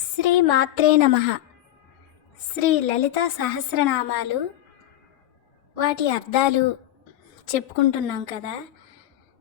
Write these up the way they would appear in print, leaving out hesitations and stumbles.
శ్రీ మాత్రే నమః. శ్రీ లలితా సహస్రనామాలు వాటి అర్థాలు చెప్పుకుంటున్నాం కదా.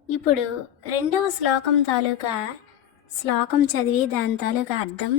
ఇప్పుడు రెండవ శ్లోకం తాలూకా శ్లోకం చదివి దాని తాలూకా అర్థం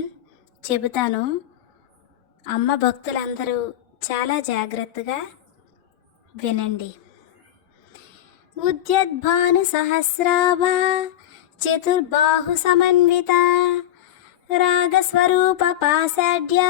చెబుతాను. అమ్మ భక్తులందరూ చాలా జాగ్రత్తగా వినండి. ఉద్యద్భాను సహస్రాభ చతుర్బాహు సమన్విత రాగస్వరూప పాశాఢ్య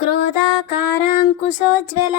క్రోధాకారాంకుశోజ్వల.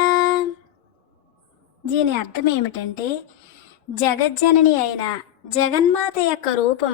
దీని అర్థం ఏమిటంటే, జగజ్జనని అయిన జగన్మాత యొక్క రూపం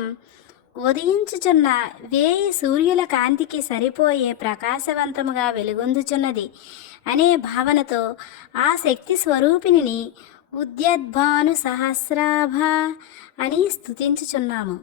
ఉదయించుచున్న వేయి సూర్యుల కాంతికి సరిపోయే ప్రకాశవంతముగా వెలుగొందుచున్నది అనే భావనతో ఆ శక్తి స్వరూపిణిని ఉద్యద్భాను సహస్రాభ అని స్తుతించుచున్నాము.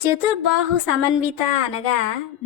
చతుర్బాహు సమన్విత అనగా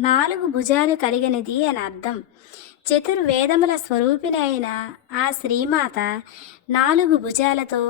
4 భుజాలు కలిగినది అని అర్థం. చతుర్వేదముల స్వరూపిణి అయిన ఆ శ్రీమాత 4 భుజాలతో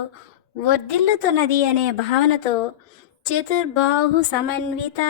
వర్ధిల్లుతున్నది అనే భావనతో చతుర్బాహు సమన్విత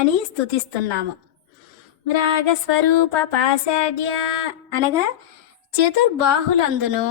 అని స్తుతిస్తున్నాము. రాగస్వరూప పాశాఢ్య అనగా చతుర్బాహులందును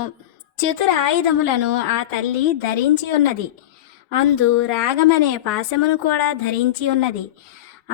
చతురాయుధములను ఆ తల్లి ధరించి ఉన్నది. అందు రాగమనే పాశమును కూడా ధరించి ఉన్నది.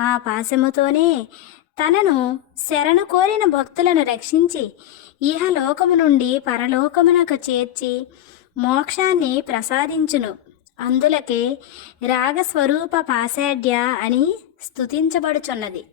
ఆ పాశముతోనే తనను శరణు కోరిన భక్తులను రక్షించి ఇహలోకము నుండి పరలోకమునకు చేర్చి మోక్షాన్ని ప్రసాదించును. అందులకే రాగస్వరూప పాశాఢ్య అని స్తుతించబడుచున్నది.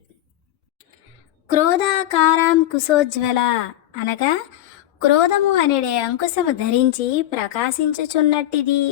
క్రోధాకారాం కుశోజ్వల అనగా క్రోధము అనేడే అంకుశము ధరించి ప్రకాశించుచున్నట్టిది.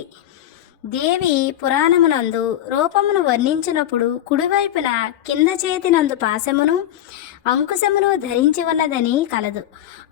దేవి పురాణమునందు రూపమును వర్ణించినప్పుడు కుడివైపున కింద చేతినందు పాశమును అంకుశమును ధరించి ఉన్నదని కలదు.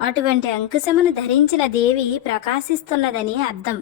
అటువంటి అంకుశమును ధరించిన దేవి ప్రకాశిస్తున్నదని అర్థం.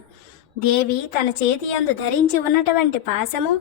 దేవి తన చేతి యందు ధరించి ఉన్నటువంటి పాశము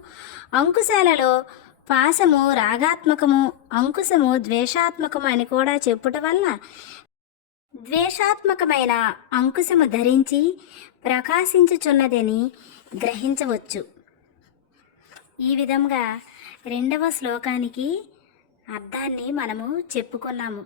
అంకుశాలలో పాశము రాగాత్మకము, అంకుశము ద్వేషాత్మకము అని కూడా చెప్పుట వలన ద్వేషాత్మకమైన అంకుశము ధరించి ప్రకాశించుచున్నదని గ్రహించవచ్చు. ఈ విధంగా రెండవ శ్లోకానికి అర్థాన్ని మనము చెప్పుకున్నాము.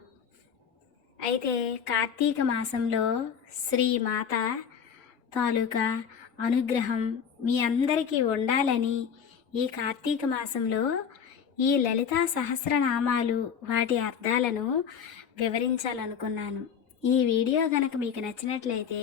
అయితే కార్తీక మాసంలో శ్రీమాత తాలూకా అనుగ్రహం మీ అందరికీ ఉండాలని ఈ కార్తీక మాసంలో ఈ లలితా సహస్రనామాలు వాటి అర్థాలను వివరించాలనుకున్నాను. ఈ వీడియో కనుక మీకు నచ్చినట్లయితే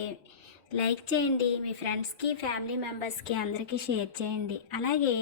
లైక్ చేయండి, మీ ఫ్రెండ్స్కి ఫ్యామిలీ మెంబర్స్కి అందరికీ షేర్ చేయండి. అలాగే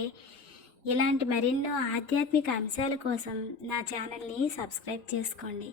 ఇలాంటి మరెన్నో ఆధ్యాత్మిక అంశాల కోసం నా ఛానల్ని సబ్స్క్రైబ్ చేసుకోండి.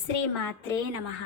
శ్రీ మాత్రే నమః.